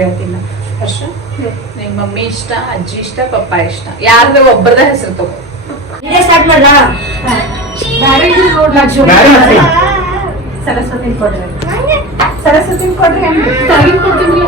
ಹೇಳ್ತಿಲ್ಲ ಹರ್ಷ. ನಿಮ್ ಮಮ್ಮಿ ಇಷ್ಟ, ಅಜ್ಜಿ ಇಷ್ಟ, ಪಪ್ಪ ಇಷ್ಟ, ಯಾರ್ದ ಒಬ್ಬರದ ಹೆಸರು ತಗೋ. ಸ್ಟಾರ್ಟ್ ಮಾಡ್ಲಾ? ಸರಸ್ವತಿ ಕೊಡ್ರಿ, ಸರಸ್ವತಿ ಕೊಡ್ರಿ ಕೊಡ್ತೀನಿ.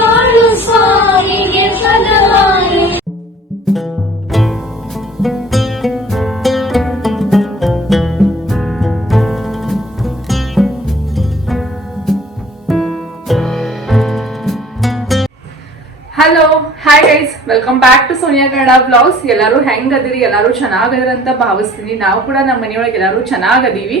Hello, hi guys, welcome back to Sonia Kannada blogs. ಎಲ್ಲರೂ ಹೆಂಗ್ ಅದಿರಿ? ಎಲ್ಲರೂ ಚೆನ್ನಾಗದಿರ ಅಂತ ಭಾವಿಸ್ತೀನಿ. ನಾವು ಕೂಡ ನಮ್ಮ ಮನೆಯೊಳಗೆ ಎಲ್ಲರೂ ಚೆನ್ನಾಗದೀವಿ.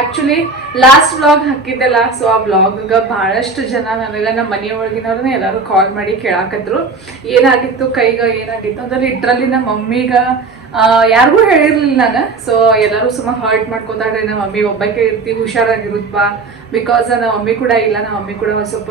ಆಕ್ಚುಲಿ ಲಾಸ್ಟ್ ವ್ಲಾಗ್ ಹಾಕಿದ್ದೆಲ್ಲ, ಸೊ ಆ ವ್ಲಾಗ್ಗೆ ಬಹಳಷ್ಟು ಜನ ನಾವೆಲ್ಲ ನಮ್ಮ ಮನೆಯೊಳಗಿನವ್ರನ್ನ ಎಲ್ಲರೂ ಕಾಲ್ ಮಾಡಿ ಕೇಳಾಕತ್ರು ಏನಾಗಿತ್ತು ಕೈಗ, ಏನಾಗಿತ್ತು ಅಂತ. ಲಿಟ್ರಲಿ ನಮ್ಮ ಮಮ್ಮಿಗ ಯಾರಿಗೂ ಹೇಳಿರ್ಲಿಲ್ಲ ನಾನು. ಸೊ ಎಲ್ಲರೂ ಸುಮ್ಮ ಹರ್ಟ್ ಮಾಡ್ಕೊಂಡ್ರೆ ನಮ್ಮ ಮಮ್ಮಿ ಒಬ್ಬಕ್ಕೆ ಇರ್ತೀವಿ, ಹುಷಾರಾಗಿರುತ್ತಪ್ಪ. ಬಿಕಾಸ್ ನಮ್ಮ ಮಮ್ಮಿ ಕೂಡ ಇಲ್ಲ, ನಮ್ಮ ಮಮ್ಮಿ ಕೂಡ ಒಂದು ಸ್ವಲ್ಪ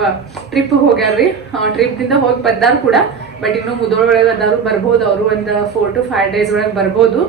ಟ್ರಿಪ್ ಹೋಗ್ಯಾರ್ರಿ. ಟ್ರಿಪ್ದಿಂದ ಹೋಗಿ ಬಂದಾರು ಕೂಡ, ಬಟ್ ಇನ್ನೂ ಮುದೋಳೊಳಗೆ ಅದಾರು, ಬರ್ಬೋದು ಅವರು ಒಂದು 4 to 5 days ಒಳಗೆ ಬರ್ಬೋದು.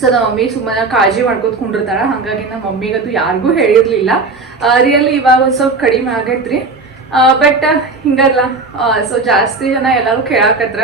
ಸೊ ನಮ್ಮ ಮಮ್ಮಿ ಸುಮ್ಮನೆ ಕಾಳಜಿ ಮಾಡ್ಕೋತ ಕುಂಡಿರ್ತಾಳ, ಹಾಗಾಗಿ ನಮ್ಮ ಮಮ್ಮಿಗದು ಯಾರಿಗೂ ಹೇಳಿರ್ಲಿಲ್ಲ. ರಿಯಲಿ ಇವಾಗ ಒಂದು ಸ್ವಲ್ಪ ಕಡಿಮೆ ಆಗೈತ್ರಿ. ಬಟ್ ಹಿಂಗಲ್ಲ, ಸೊ ಜಾಸ್ತಿ ಜನ ಎಲ್ಲರೂ ಕೇಳಾಕತ್ರ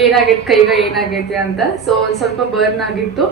ಏನಾಗೈತಿ ಕೈಗ, ಏನಾಗೈತಿ ಅಂತ. ಸೊ ಒಂದು ಸ್ವಲ್ಪ ಬರ್ನ್ ಆಗಿತ್ತು,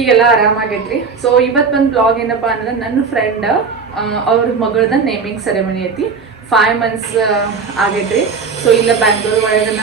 ಈಗೆಲ್ಲ ಆರಾಮಾಗೈತ್ರಿ. ಸೊ ಇವತ್ತು ಒಂದು ಬ್ಲಾಗ್ ಏನಪ್ಪ ಅಂದ್ರೆ, ನನ್ನ ಫ್ರೆಂಡ್ ಅವ್ರ ಮಗಳದ ನೇಮಿಂಗ್ ಸೆರೆಮನಿ ಐತಿ. 5 months ಆಗೈತ್ರಿ. ಸೊ ಇಲ್ಲ ಬ್ಯಾಂಗ್ಳೂರ್ ಒಳಗನ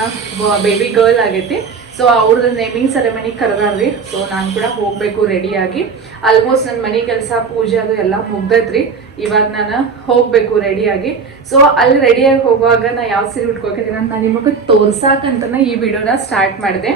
ಬೇಬಿ ಗರ್ಲ್ ಆಗೈತಿ. ಸೊ ಅವ್ರದ್ದು ನೇಮಿಂಗ್ ಸೆರೆಮನಿ ಕರೆದಾರ್ರಿ. ಸೊ ನಾನು ಕೂಡ ಹೋಗಬೇಕು ರೆಡಿಯಾಗಿ. ಆಲ್ಮೋಸ್ಟ್ ನನ್ನ ಮನೆ ಕೆಲಸ, ಪೂಜೆ ಅದು ಎಲ್ಲ ಮುಗ್ದೈತ್ರಿ. ಇವಾಗ ನಾನು ಹೋಗಬೇಕು ರೆಡಿಯಾಗಿ. ಸೊ ಅಲ್ಲಿ ರೆಡಿಯಾಗಿ ಹೋಗುವಾಗ ನಾ ಯಾವ ಸೀರೆ ಉಟ್ಕೊಳ್ತಿದ್ದೀನಿ ಅಂತ ನಾನು ನಿಮಗೆ ತೋರ್ಸಾಕಂತನ ಈ ವಿಡಿಯೋನ ಸ್ಟಾರ್ಟ್ ಮಾಡಿದೆ.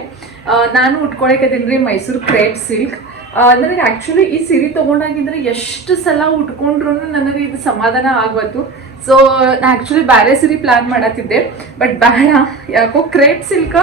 ನಾನು ಉಟ್ಕೊಳಕತ್ತೀನಿ ರೀ ಮೈಸೂರು ಕ್ರೇಪ್ ಸಿಲ್ಕ್. ನನಗೆ ಆ್ಯಕ್ಚುಲಿ ಈ ಸೀರೆ ತೊಗೊಂಡಾಗಿದ್ರೆ ಎಷ್ಟು ಸಲ ಉಟ್ಕೊಂಡ್ರು ನನಗೆ ಇದು ಸಮಾಧಾನ ಆಗ್ಬತ್ತು. ಸೊ ನಾ ಆ್ಯಕ್ಚುಲಿ ಬೇರೆ ಸೀರೆ ಪ್ಲ್ಯಾನ್ ಮಾಡತ್ತಿದ್ದೆ, ಬಟ್ ಬೇಡ, ಯಾಕೋ ಕ್ರೇಪ್ ಸಿಲ್ಕ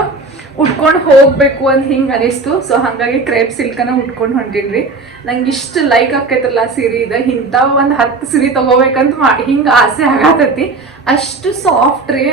ಉಟ್ಕೊಂಡು ಹೋಗಬೇಕು ಅಂತ ಹಿಂಗೆ ಅನಿಸ್ತು. ಸೊ ಹಾಗಾಗಿ ಕ್ರೇಪ್ ಸಿಲ್ಕನ ಉಟ್ಕೊಂಡು ಹೊಂಟೀನಿ. ನಂಗೆ ಇಷ್ಟು ಲೈಕ್ ಆಕೈತಲ್ಲ ಸೀರೆ ಇದೆ, ಇಂಥ ಒಂದು 10 ಸೀರೆ ತೊಗೋಬೇಕಂತ ಹಿಂಗೆ ಆಸೆ ಆಗತೈತಿ. ಅಷ್ಟು ಸಾಫ್ಟ್ ರೀ.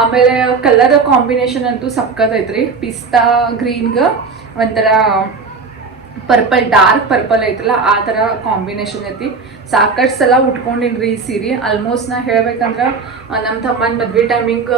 ಆಮೇಲೆ ಕಲರ್ ಕಾಂಬಿನೇಷನ್ ಅಂತೂ ಸಕ್ಕತ್ತೈತ್ರಿ. ಪಿಸ್ತಾ ಗ್ರೀನ್ಗೆ ಒಂಥರ ಪರ್ಪಲ್, ಡಾರ್ಕ್ ಪರ್ಪಲ್ ಐತಲ್ಲ, ಆ ಥರ ಕಾಂಬಿನೇಷನ್ ಐತಿ. ಸಾಕಷ್ಟು ಸಲ ಉಟ್ಕೊಂಡಿನ್ರಿ ಈ ಸೀರೆ. ಆಲ್ಮೋಸ್ಟ್ ನಾ ಹೇಳ್ಬೇಕಂದ್ರೆ ನಮ್ಮ ತಮ್ಮನ ಮದ್ವೆ ಟೈಮಿಂಗ್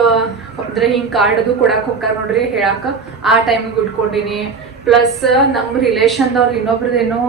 ಅಂದ್ರೆ ಹಿಂಗೆ ಕಾರ್ಡ್ ಅದು ಕೊಡಕ್ಕೆ ಹೋಗ್ತಾರೆ ನೋಡ್ರಿ ಹೇಳಕ್ಕೆ, ಆ ಟೈಮಿಗೆ ಉಟ್ಕೊಂಡಿನಿ. ಪ್ಲಸ್ ನಮ್ಮ ರಿಲೇಷನ್ದವ್ರು ಇನ್ನೊಬ್ರದ್ದೇನೋ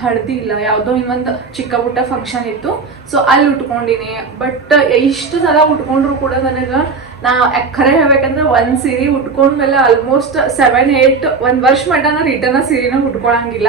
ಹಳದಿ ಇಲ್ಲ, ಯಾವುದೋ ಇನ್ನೊಂದು ಚಿಕ್ಕ ಪುಟ್ಟ ಫಂಕ್ಷನ್ ಇತ್ತು. ಸೊ ಅಲ್ಲಿ ಉಟ್ಕೊಂಡಿನಿ. ಬಟ್ ಇಷ್ಟು ಸಲ ಉಟ್ಕೊಂಡ್ರು ಕೂಡ ನನಗೆ, ನಾ ಖರೆ ಹೇಳ್ಬೇಕಂದ್ರೆ ಒಂದು ಸೀರೆ ಉಟ್ಕೊಂಡ್ಮೇಲೆ ಆಲ್ಮೋಸ್ಟ್ 7-8 1 ವರ್ಷ ಮಟ್ಟ ನಾ ರಿಟರ್ನ್ ಆ ಸೀರೆನ ಉಟ್ಕೊಳಂಗಿಲ್ಲ.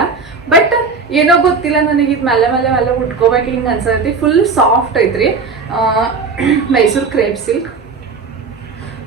ಬಟ್ ಏನೋ ಗೊತ್ತಿಲ್ಲ, ನನಗೆ ಇದು ಮೇಲೆ ಮೇಲೆ ಮೇಲೆ ಉಟ್ಕೋಬೇಕು ಹಿಂಗೆ ಅನ್ಸತಿ. ಫುಲ್ ಸಾಫ್ಟ್ ಐತ್ರಿ ಮೈಸೂರು ಕ್ರೇಪ್ ಸಿಲ್ಕ್.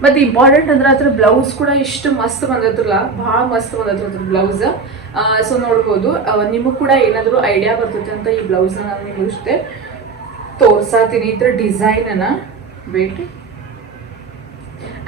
ಮತ್ತು ಇಂಪಾರ್ಟೆಂಟ್ ಅಂದ್ರೆ ಅದ್ರ ಬ್ಲೌಸ್ ಕೂಡ ಇಷ್ಟು ಮಸ್ತ್ ಬಂದತ್ರಲ್ಲ, ಭಾಳ ಮಸ್ತ್ ಬಂದತ್ರ ಅದ್ರ ಬ್ಲೌಸ್. ಸೊ ನೋಡ್ಬೋದು. ನಿಮಗೂ ಕೂಡ ಏನಾದರೂ ಐಡಿಯಾ ಬರ್ತೈತೆ ಅಂತ ಈ ಬ್ಲೌಸ್ನ ನಾನು ನಿಮಗೆ ಇಷ್ಟೇ ತೋರ್ಸಾತೀನಿ. ಇದ್ರ ಡಿಸೈನನ್ನು ವೇಟ್,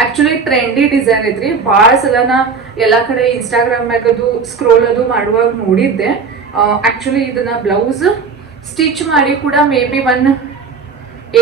ಆ್ಯಕ್ಚುಲಿ ಟ್ರೆಂಡಿ ಡಿಸೈನ್ ಐತ್ರಿ. ಭಾಳ ಸಲ ನಾ ಎಲ್ಲ ಕಡೆ ಇನ್ಸ್ಟಾಗ್ರಾಮ್ಯಾಗ ಅದು ಸ್ಕ್ರೋಲ್ ಅದು ಮಾಡುವಾಗ ನೋಡಿದ್ದೆ. ಆ್ಯಕ್ಚುಲಿ ಇದನ್ನ ಬ್ಲೌಸ್ ಸ್ಟಿಚ್ ಮಾಡಿ ಕೂಡ ಮೇ ಬಿ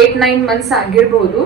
8-9 months ಆಗಿರ್ಬೋದು.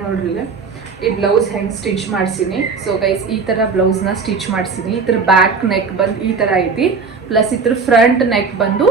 ನೋಡ್ರಿ ಈ ಬ್ಲೌಸ್ ಹೆಂಗೆ ಸ್ಟಿಚ್ ಮಾಡ್ಸೀನಿ. ಸೊ ಗೈಸ್ ಈ ಥರ ಬ್ಲೌಸ್ನ ಸ್ಟಿಚ್ ಮಾಡ್ಸೀನಿ. ಇದ್ರ ಬ್ಯಾಕ್ ನೆಕ್ ಬಂದು ಈ ಥರ ಐತಿ, ಪ್ಲಸ್ ಇದ್ರ ಫ್ರಂಟ್ ನೆಕ್ ಬಂದು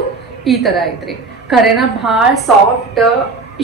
ಈ ಥರ ಐತ್ರಿ. ಕರೆನ ಭಾಳ ಸಾಫ್ಟ್,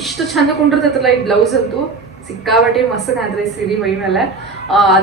ಇಷ್ಟು ಚಂದ ಕುಂಡಿರ್ತೈತಲ್ಲ ಈ ಬ್ಲೌಸ್ ಅಂತೂ ಸಿಕ್ಕಾಬಟ್ಟೆ ಮಸ್ತ್ ಕಾಣ್ರಿ ಸೀರೆ ಮೈ ಮೇಲೆ.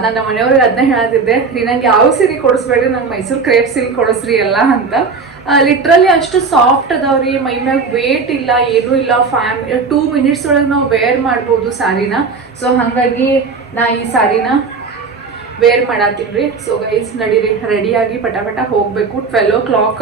ನಾನು ನಮ್ಮ ಮನೆಯವ್ರಿಗೆ ಅದನ್ನ ಹೇಳತ್ತಿದ್ದೆ ರೀ, ನಂಗೆ ಯಾವ ಸೀರೆ ಕೊಡಿಸ್ಬೇಡ್ರಿ, ನಂಗೆ ಮೈಸೂರು ಕ್ರೇಪ್ ಸಿಲ್ಕ್ ಕೊಡಿಸ್ರಿ ಎಲ್ಲ ಅಂತ. ಲಿಟ್ರಲಿ ಅಷ್ಟು ಸಾಫ್ಟ್ ಅದಾವ್ರಿ, ಮೈ ಮ್ಯಾಗ ವೇಟ್ ಇಲ್ಲ, ಏನೂ ಇಲ್ಲ. 2 minutes ಒಳಗೆ ನಾವು ವೇರ್ ಮಾಡ್ಬೋದು ಸಾರಿನ. ಸೊ ಹಾಗಾಗಿ ನಾ ಈ ಸಾರಿನ ವೇರ್ ಮಾಡತ್ತೀನಿ ರೀ. ಸೊ ಗೈಸ್ ನಡೀರಿ, ರೆಡಿಯಾಗಿ ಪಟ ಹೋಗಬೇಕು. 12 o'clock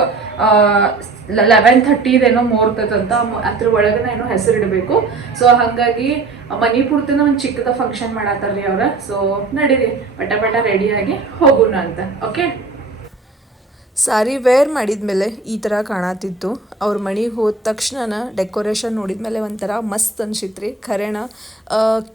11:30 ಏನೋ ಮುಹೂರ್ತದಂತ, ಅದ್ರ ಒಳಗನ ಏನೋ ಹೆಸರಿಡಬೇಕು. ಸೊ ಹಾಗಾಗಿ ಮನಿ ಪೂರ್ತಿನ ಒಂದು ಚಿಕ್ಕದ ಫಂಕ್ಷನ್ ಮಾಡತ್ತಾರ್ರಿ ಅವ್ರ. ಸೊ ನಡೀರಿ ಪಟ ರೆಡಿಯಾಗಿ ಹೋಗೋಣ ಅಂತ. ಓಕೆ, ಸಾರಿ ವೇರ್ ಮಾಡಿದ್ಮೇಲೆ ಈ ಥರ ಕಾಣತಿತ್ತು. ಅವ್ರ ಮನೆಗೆ ಹೋದ ತಕ್ಷಣ ಡೆಕೋರೇಷನ್ ನೋಡಿದ್ಮೇಲೆ ಒಂಥರ ಮಸ್ತ್ ಅನ್ಸಿತ್ರಿ. ಖರೇನ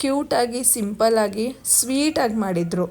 ಕ್ಯೂಟಾಗಿ, ಸಿಂಪಲ್ಲಾಗಿ, ಸ್ವೀಟಾಗಿ ಮಾಡಿದ್ರು.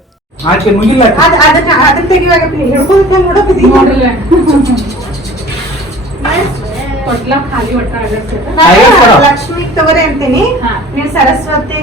ಕೊಡ್ಲಾ ಖಾಲಿ ಒಟ್ಟ ಆಗತ್ತೆ. ನಾನು ಲಕ್ಷ್ಮಿ ತಗೋರಿ ಅಂತೀನಿ, ಹಾ. ನೀವು ಸರಸ್ವತಿ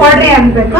ಕೊಡ್ರಿ ಅನ್ಬೇಕು.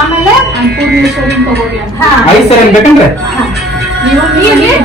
ಆಮೇಲೆ ಅನ್ನಪೂರ್ಣೇಶ್ವರಿ ತಗೋರಿ ಅಂತ. ಹಾ. 5 ಸರಿ ಅನ್ಬೇಕಂದ್ರೆ ನೀವು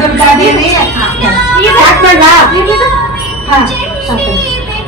ದುರ್ಗಾದೇವಿ ಸ್ಟಾರ್ಟ್ ಮಾಡ್ಲಾ? ಹಾ ಸಾಕು.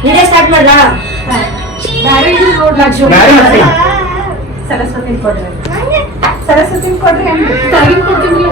ನೀವೇ ಸ್ಟಾರ್ಟ್ ಮಾಡ್ಲಾ? ಬ್ಯಾರೆ ನೋಡ್ ಲಕ್ಷ್ಮಿ ಬ್ಯಾರೆ ಹಾಕ್ತೀನಿ. ಸರಸ್ವತಿ ಕೊಡ್ರಿ, ಸರಸ್ವತಿ ಕೊಡ್ರಿ ಅನ್ಬೇಕು. ತಾಯಿಗ್ ಕೊಡ್ತೀನಿ.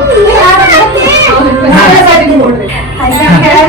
ಸರಸ್ವತಿ ಕೊಡ್ರಿ. ಆಯ್ತಾ ಹೇಳ?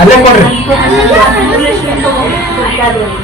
ಅಲ್ಲೇ ಕೊಡ್ರಿ. ಅನ್ನಪೂರ್ಣೇಶ್ವರಿ ತಗೋರಿ. ದುರ್ಗಾದೇವಿ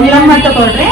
ಎಲ್ಲಮ್ಮ ತಗೊಳ್ರಿ.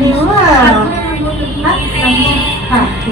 ನೀವು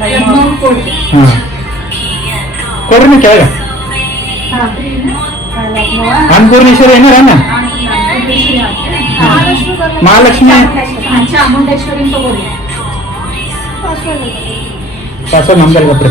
ಲಕ್ಷ್ಮಣ್ ಕೊಡ್ರಿ. ಕೊಡ್ರಿ ನೀವು ಕೆಳಗೆ. ಅನ್ನಪೂರ್ಣೇಶ್ವರಿ ಏನಾರ ಅಣ್ಣ ಮಹಾಲಕ್ಷ್ಮಿ ಚಾಮುಂಡೇಶ್ವರಿ ತಗೋರಿ. ಪಾಸ್ವರ್ಡ್ ನಮ್ದಲ್ಲಿ ಗೊತ್ತ್ರಿ.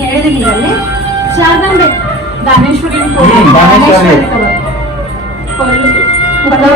ಹೇಳಿದೀನಿ ಶಾರದಾಂಬೆ ದಾನೇಶ್ವರಿ ದಾನೇಶ್ವರಿ.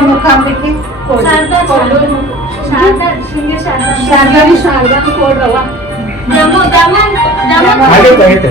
ಮುಖಾಂಬಿಕೆ ಶಾರದಾಂಬೆ ಶಾರದಾ ಕೊಡ್ರವ. ಆಗೈತೆ ಆಗೈತೆ.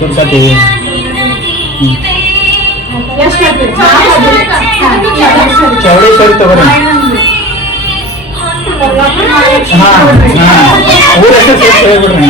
ದುರ್ಗಾದೇವಿ. ಚೌಡೇಶ್ವರಿ ತಗೋರಿ. ಊರ ಹೆಸರು ಸೇರ್ಸಿ ಹೇಳ್ಬಿಡ್ರಿ.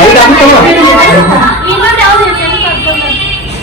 5 ಆಗುತ್ತೆ.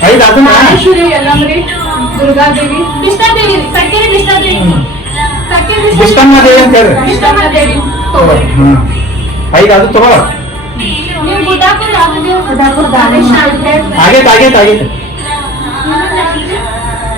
5 ಅದನ್ನ ದಾನೇಶ್ವರಿ ಎಲ್ಲಂದ್ರಿ ದುರ್ಗಾದೇವಿ ಕೃಷ್ಣಮ್ಮದೇವಿ ಅಂತ ಹೇಳ್ರಿ. ಕೃಷ್ಣಮ್ಮದೇವಿ ತಗೋರಿ. 5 ಅದು ತಗೋ. ಆಗೈತೆ ಆಗೈತೆ ಆಗೈತೆ.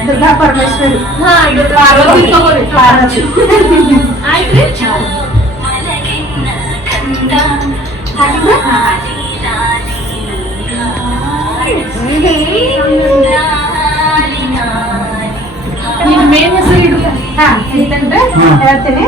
ದುರ್ಗಾ ಪರಮೇಶ್ವರಿ ಪಾರ್ವತಿ ತಗೋರಿ. ಪಾರ್ವತಿ ನಿಮ್ ಮೇನ್ ಹೆಸರು ಇಡ್ರಿ. ಹಾ ಇದನ್ರಿ ಹೇಳ್ತೀನಿ.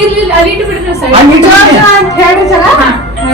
ಇರ್ಲಿ ಅಲ್ಲಿ ಇಟ್ಬಿಡ್ರಿ ಸರ್. ಅಂತ ಹೇಳ್ರಿ ಜನ.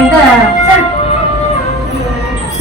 ಇದು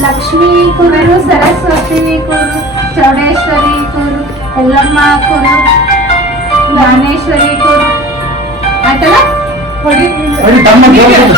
ಲಕ್ಷ್ಮೀ ಕುರು, ಸರಸ್ವತಿ ಕುರು, ಚೌಡೇಶ್ವರಿ ಕುರು, ಎಲ್ಲಮ್ಮ ಕುರು, ದಾನೇಶ್ವರಿ ಕುರು. ಆಯ್ತಲ್ಲ? ಅಲ್ಲಿ ತಮ್ಮ ದೇವ್ರು.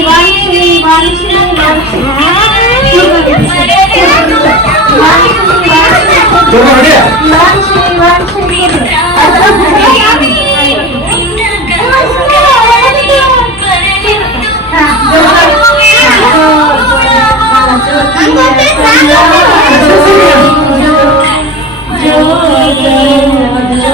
ಇವಾಂಶಿ ಇವಾಂಶಿ ಇವಾಂಶಿ ದುರ್ಗಾ ನೋಡಿ. ಇವಾಂಶಿ ಇವಾಂಶಿ ಕುರು.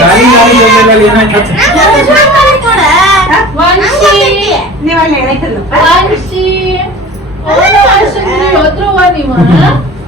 ಗಾಳಿ ಗಾಳಿ ಜೊತೆಲಿ ಏನಾಯ್ತು ಹಚ್ಚ. ನೀವಲ್ಲಿ ಹೇಳಕ್ಕಿಲ್ಲ.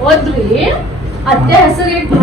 ಓದ್ರಿ ಅತ್ತೆ ಹೆಸರು ಇಟ್ರು.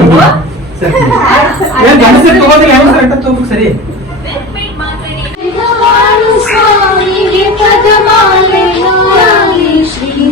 ಏನ್ ಗಂಡಸರು ತಗೋದಿಲ್ಲ ಹೆಂಗಸರು ಅಟ್ಟ ತಗೋಬೇಕು ಸರಿ.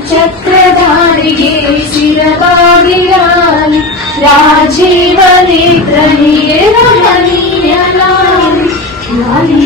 ಚಕ್ರಧಾರಿಗೆ ಶಿರಬಾಗಿರಾಲಿ ರಾಜೀವನೇತ್ರನಿಗೆ ರಮಣೀಯ ಲಾಲಿ ಲಾಲಿ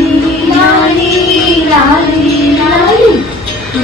ಲಾಲಿ ಲಾಲಿ ಲಾಲಿ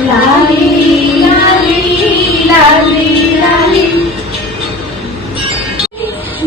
ಲಾಲಿ ಲಾಲಿ ಲಾಲಿ ಲಾಲಿ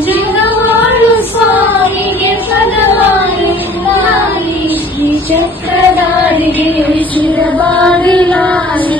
ಜಗವಾಳು ಸ್ವಾಮಿಗೆ ಪದವಾಳಿ ಲಾಲಿ ಶ್ರೀ ಚಕ್ರಧಾರಿಗೆ ಶಿರಬಾಗಿರಾಲಿ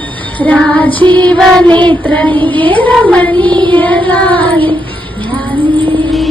ರಾಜೀವ ನೇತ್ರನಿಗೆ ರಮಣೀಯ ಲಾಲಿ ಲಾಲಿ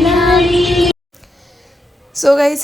ಲಾಲಿ. ಸೊ ಗೈಸ್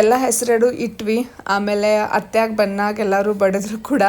ಎಲ್ಲ ಹೆಸರೆಡು ಇಟ್ವಿ. ಆಮೇಲೆ ಅತ್ಯಾಗ ಬಂದಾಗ ಎಲ್ಲರೂ ಬಡಿದ್ರು ಕೂಡ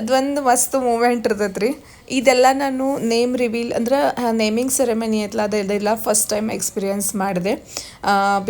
ಅದೊಂದು ಮಸ್ತ್ ಮೂಮೆಂಟ್ ಇರ್ತೈತೆ ರೀ. ಇದೆಲ್ಲ ನಾನು ನೇಮ್ ರಿವೀಲ್ ಅಂದ್ರೆ ನೇಮಿಂಗ್ ಸೆರೆಮನಿ ಐತಲ್ಲ ಅದೆಲ್ಲ ಫಸ್ಟ್ ಟೈಮ್ ಎಕ್ಸ್ಪೀರಿಯನ್ಸ್ ಮಾಡಿದೆ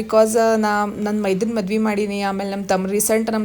ಬಿಕಾಸ್ ನನ್ನ ಮೈದನ ಮದ್ವೆ ಮಾಡೀನಿ, ಆಮೇಲೆ ನಮ್ಮ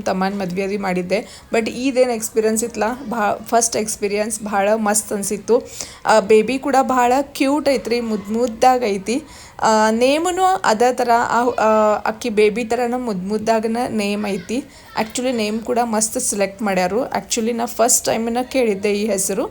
ತಮ್ಮನ ಮದ್ವೆ ಅದು ಮಾಡಿದ್ದೆ. ಬಟ್ ಇದೇನು ಎಕ್ಸ್ಪೀರಿಯನ್ಸ್ ಇತ್ತಲ್ಲ ಫಸ್ಟ್ ಎಕ್ಸ್ಪೀರಿಯನ್ಸ್ ಭಾಳ ಮಸ್ತ್ ಅನಿಸಿತ್ತು. ಬೇಬಿ ಕೂಡ ಭಾಳ ಕ್ಯೂಟ್ ಐತ್ರಿ, ಮುದ್ದಾಗಿ ಐತಿ. ನೇಮೂ ಅದೇ ಥರ ಅಕ್ಕಿ ಬೇಬಿ ಥರನ ಮುದ್ದಾಗನ ನೇಮ್ ಐತಿ. ಆ್ಯಕ್ಚುಲಿ ನೇಮ್ ಕೂಡ ಮಸ್ತ್ ಸೆಲೆಕ್ಟ್ ಮಾಡ್ಯಾರು. ಆ್ಯಕ್ಚುಲಿ ನಾ ಫಸ್ಟ್ ಟೈಮನ್ನ ಕೇಳಿದ್ದೆ ಈ ಹೆಸರು.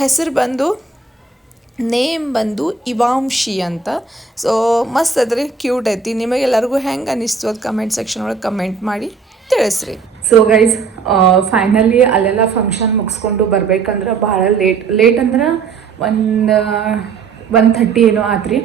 ಹೆಸರು ಬಂದು ನೇಮ್ ಬಂದು ಇವಾಂಶಿ ಅಂತ. ಸೊ ಮಸ್ತ್ ಅದ್ರಿ, ಕ್ಯೂಟ್ ಐತಿ. ನಿಮಗೆಲ್ಲರಿಗೂ ಹೆಂಗೆ ಅನ್ನಿಸ್ತು ಅದು ಕಮೆಂಟ್ ಸೆಕ್ಷನ್ ಒಳಗೆ ಕಮೆಂಟ್ ಮಾಡಿ ತಿಳಿಸ್ರಿ. ಸೊ ಗೈಸ್ ಫೈನಲಿ ಅಲ್ಲೆಲ್ಲ ಫಂಕ್ಷನ್ ಮುಗಿಸ್ಕೊಂಡು ಬರ್ಬೇಕಂದ್ರೆ ಭಾಳ ಲೇಟ್ ಅಂದ್ರೆ 1:30 ಏನೋ ಆತ್ರಿ.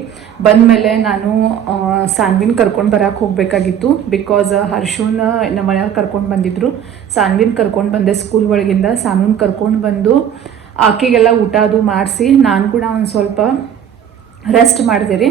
ಬಂದಮೇಲೆ ನಾನು ಸಾನ್ವಿನ್ ಕರ್ಕೊಂಡು ಬರೋಕೆ ಹೋಗಬೇಕಾಗಿತ್ತು. ಬಿಕಾಸ್ ಹರ್ಷೂನ ನಮ್ಮ ಮನೆಯವ್ರು ಕರ್ಕೊಂಡು ಬಂದಿದ್ರು. ಸಾನ್ವಿನ್ ಕರ್ಕೊಂಡು ಬಂದೆ ಸ್ಕೂಲ್ ಒಳಗಿಂದ. ಸಾನ್ವಿನ್ ಕರ್ಕೊಂಡು ಬಂದು ಆಕೆಗೆಲ್ಲ ಊಟ ಅದು ಮಾಡಿಸಿ ನಾನು ಕೂಡ ಒಂದು ಸ್ವಲ್ಪ ರೆಸ್ಟ್ ಮಾಡಿದೆ ರೀ.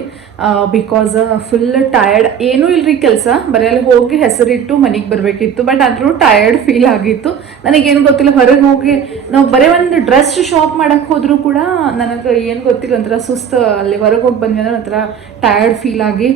ಬಿಕಾಸ್ ಫುಲ್ ಟಯರ್ಡ್, ಏನೂ ಇಲ್ಲರಿ ಕೆಲಸ, ಬರೀ ಅಲ್ಲಿ ಹೋಗಿ ಹೆಸರಿಟ್ಟು ಮನೆಗೆ ಬರಬೇಕಿತ್ತು. ಬಟ್ ಆದರೂ ಟಯರ್ಡ್ ಫೀಲ್ ಆಗಿತ್ತು. ನನಗೇನು ಗೊತ್ತಿಲ್ಲ, ಹೊರಗೆ ಹೋಗಿ ನಾವು ಬರೀ ಒಂದು ಡ್ರೆಸ್ ಶಾಪ್ ಮಾಡೋಕ್ಕೆ ಹೋದರೂ ಕೂಡ ನನಗೆ ಏನು ಗೊತ್ತಿಲ್ಲ, ಒಂಥರ ಸುಸ್ತು. ಅಲ್ಲಿ ಹೊರಗೆ ಹೋಗಿ ಬಂದ್ವಿ ಅಂದ್ರೆ ಒಂಥರ ಟಯರ್ಡ್ ಫೀಲ್ ಆಗಿ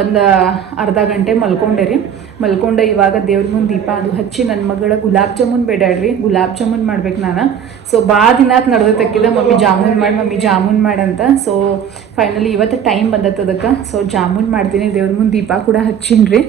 ಒಂದು ಅರ್ಧ ಗಂಟೆ ಮಲ್ಕೊಂಡೆ. ಇವಾಗ ದೇವ್ರ ಮುಂದೆ ದೀಪ ಅದು ಹಚ್ಚಿ ನನ್ನ ಮಗಳ ಗುಲಾಬ್ ಜಾಮೂನ್ ಬೇಡಾಡ್ರಿ, ಗುಲಾಬ್ ಜಾಮೂನ್ ಮಾಡ್ಬೇಕು ನಾನು. ಸೊ ಭಾಳ ದಿನ ನಡೆದಕ್ಕಿದ ಮಮ್ಮಿ ಜಾಮೂನ್ ಮಾಡಂತ. ಸೊ ಫೈನಲಿ ಇವತ್ತು ಟೈಮ್ ಬಂದತ್ತದಕ್ಕೆ. ಸೊ ಜಾಮೂನ್ ಮಾಡ್ತೀನಿ, ದೇವ್ರ ಮುಂದೆ ದೀಪ ಕೂಡ ಹಚ್ಚಿನ್ರಿ.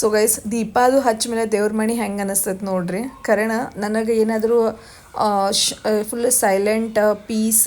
ಸೊ ಗೈಸ್, ದೀಪ ಅದು ಹಚ್ಚ ಮೇಲೆ ದೇವ್ರ ಮನೆ ಹೆಂಗೆ ಅನ್ನಿಸ್ತೈತೆ ನೋಡ್ರಿ. ಕಾರಣ ನನಗೆ ಏನಾದರೂ ಫುಲ್ ಸೈಲೆಂಟ್ ಪೀಸ್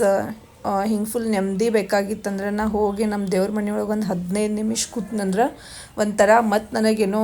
ಹಿಂಗೆ ಫುಲ್ ನೆಮ್ಮದಿ ಬೇಕಾಗಿತ್ತಂದ್ರೆ ನಾ ಹೋಗಿ ನಮ್ಮ ದೇವ್ರ ಮನೆಯೊಳಗೆ ಒಂದು 15 ನಿಮಿಷ ಕೂತ್ನಂದ್ರೆ ಒಂಥರ ಮತ್ತು ನನಗೇನೋ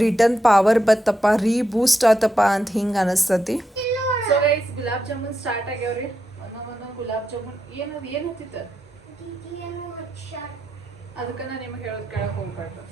ರಿಟರ್ನ್ ಪವರ್ ಬತ್ತಪ್ಪ, ರೀಬೂಸ್ಟ್ ಆತಪ್ಪ ಅಂತ ಹಿಂಗೆ ಅನಿಸ್ತತಿ. So guys, gulab jamun start ಆಗ್ಯಾವ್ರಿ. ಒಂದೊಂದು ಗುಲಾಬ್ ಜಾಮೂನ್ ಏನು ಹತ್ತಿತ್ತ ಅದಕ್ಕೆ ನಾನು ನಿಮಗೆ ಹೇಳೋದು ಕೇಳಕ್ಕೆ ಹೋಗ್ಬಾರ್ದು.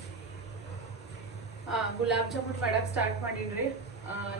ಗುಲಾಬ್ ಜಾಮೂನ್ ಮಾಡಕ್ಕೆ ಸ್ಟಾರ್ಟ್ ಮಾಡೀನ್ರಿ.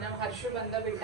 ನಮ್ಮ ಹರ್ಷು ಬಂದ ಬಿಟ್ಟ.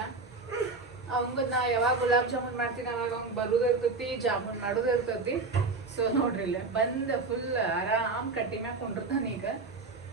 ಅವಂಗ ನಾ ಯಾವಾಗ ಗುಲಾಬ್ ಜಾಮೂನ್ ಮಾಡ್ತೀನಿ ಅವಾಗ ಅವ್ನು ಬರೋದು ಇರ್ತೈತಿ, ಜಾಮೂನ್ ಮಾಡೋದು ಇರ್ತೈತಿ. ಸೊ ನೋಡ್ರಿ ಇಲ್ಲ ಬಂದು ಫುಲ್ ಆರಾಮ್ ಕಟ್ಟಿ ಮ್ಯಾಗ ಕೊಂಡಿರ್ತಾನೆ ಈಗ.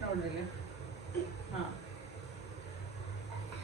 ನೋಡ್ರಿ ಇಲ್ಲ, ಹಾಂ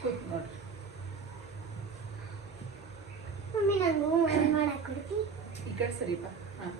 ಕೂತ್ ನೋಡ್ರಿ. ಈ ಕಡೆ ಸರಿಪ. ಹಾಂ,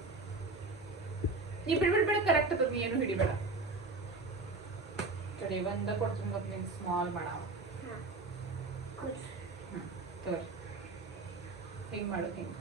ನೀ ಬಿಡ್ಬೇಡ, ಕರೆಕ್ಟ್ ಅದ, ನೀ ಏನು ಹಿಡಿಬೇಡ. ಕಡೆ ಒಂದ ಕೊಡ್ತೀನಿ ಗೊತ್ತು ನಿಂಗೆ, ಸ್ಮಾಲ್ ಮಾಡವ. ತೋರಿ ಹಿಂಗೆ ಮಾಡೋದು, ಹಿಂಗೆ.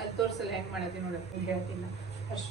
ಅದು ತೋರಿಸಲ್ಲ ಹೆಂಗೆ ಮಾಡತ್ತಿ ನೋಡಿ, ಹೇಳ್ತೀನಿ ಅಷ್ಟ.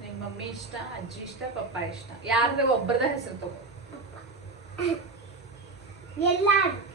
ನಿಂಗೆ ಮಮ್ಮಿ ಇಷ್ಟ, ಅಜ್ಜಿ ಇಷ್ಟ, ಪಪ್ಪ ಇಷ್ಟ, ಯಾರ್ದ ಒಬ್ಬರದ ಹೆಸರು ತಗೋ.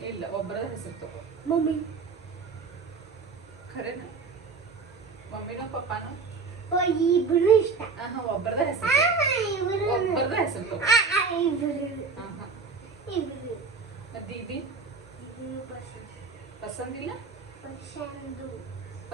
ಇಲ್ಲ, ಒಬ್ಬರದ ಹೆಸರು ತಗೋ. ಮಮ್ಮಿ ಖರೇನಾ? ಮಮ್ಮಿನೋ ಪಪ್ಪಾನೋ? ಇಬ್ರು ಇಷ್ಟ. ಒಬ್ಬರದ ಹೆಸರು, ಒಬ್ಬರದ ಹೆಸರು ತಗೋ. ದೀದಿ ಪಸಂದಿಲ್ಲ,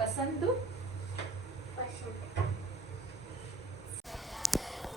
ಪಸಂದು.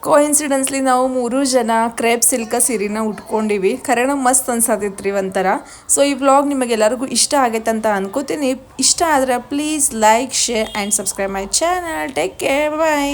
ಕೋಇನ್ಸಿಡೆನ್ಸ್ಲಿ ನಾವು 3 ಜನ ಕ್ರೇಪ್ ಸಿಲ್ಕ ಸೀರೆನ ಉಟ್ಕೊಂಡಿವಿ. ಖರೇನ ಮಸ್ತ್ ಅನ್ಸತೈತ್ರಿ ಒಂಥರ. ಸೊ ಈ ವ್ಲಾಗ್ ನಿಮಗೆಲ್ಲರಿಗೂ ಇಷ್ಟ ಆಗೈತೆ ಅಂತ ಅನ್ಕೋತೀನಿ. ಇಷ್ಟ ಆದರೆ please like, share and subscribe my channel. Take care, bye.